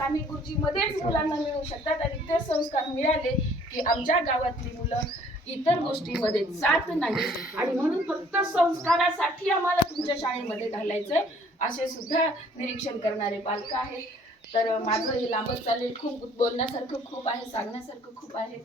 साने गुरुजीमध्येच मुलांना मिळू शकतात आणि ते संस्कार मिळाले की आमच्या गावातली मुलं इतर गोष्टींमध्ये जात नाही आणि म्हणून फक्त संस्कारासाठी आम्हाला तुमच्या शाळेमध्ये घालायचंय असे सुद्धा निरीक्षण करणारे पालक आहेत. तर माझं हे लांबत चालेल, खूप बोलण्यासारखं खूप आहे, सांगण्यासारखं खूप आहे,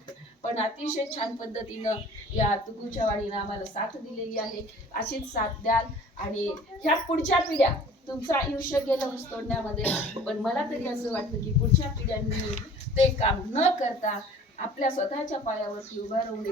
पण अतिशय छान पद्धतीनं या तुकूच्या वाडीनं आम्हाला साथ दिलेली आहे. अशीच साथ द्याल आणि ह्या पुढच्या पिढ्या तुमचं आयुष्य गेलं ऊस तोडण्यामध्ये, पण मला तरी असं वाटतं की पुढच्या पिढ्यांनी ते काम न करता आपल्या स्वतःच्या पायावरती उभा राहून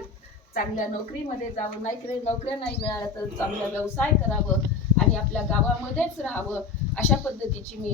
चांगल्या नोकरीमध्ये जावं, नाही नोकऱ्या नाही मिळाल्या तर चांगला व्यवसाय करावं आणि आपल्या गावामध्येच राहावं. अशा पद्धतीची मी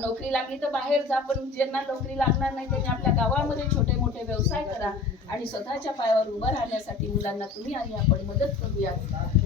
नोकरी लागली तर बाहेर जा, पण ज्यांना नोकरी लागणार नाही त्यांनी आपल्या गावामध्ये छोटे मोठे व्यवसाय करा आणि स्वतःच्या पायावर उभं राहण्यासाठी मुलांना तुम्ही आणि आपण मदत करूया,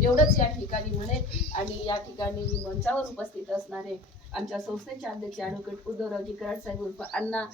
एवढंच या ठिकाणी म्हणेल. आणि या ठिकाणी मंचावर उपस्थित असणारे आमच्या संस्थेचे अध्यक्ष ॲडव्होकेट उद्धवरावजी कराड साहेब उर्फ अण्णा,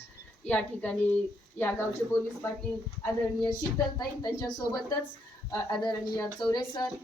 या ठिकाणी या गावचे पोलीस पाटील आदरणीय शीतलताई, त्यांच्यासोबतच आदरणीय चौरे सर,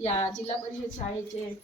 या जिल्हा परिषद शाळेचे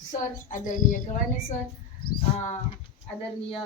सर आदरणीय गव्हाणे सर, आदरणीय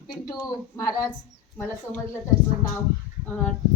पिंटू महाराज, मला समजलं त्याचं नाव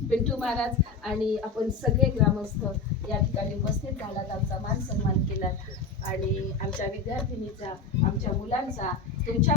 पिंटू महाराज, आणि आपण सगळे ग्रामस्थ या ठिकाणी उपस्थित झालात, आमचा मान सन्मान केलात आणि आमच्या विद्यार्थिनीचा, आमच्या मुलांचा तुमच्या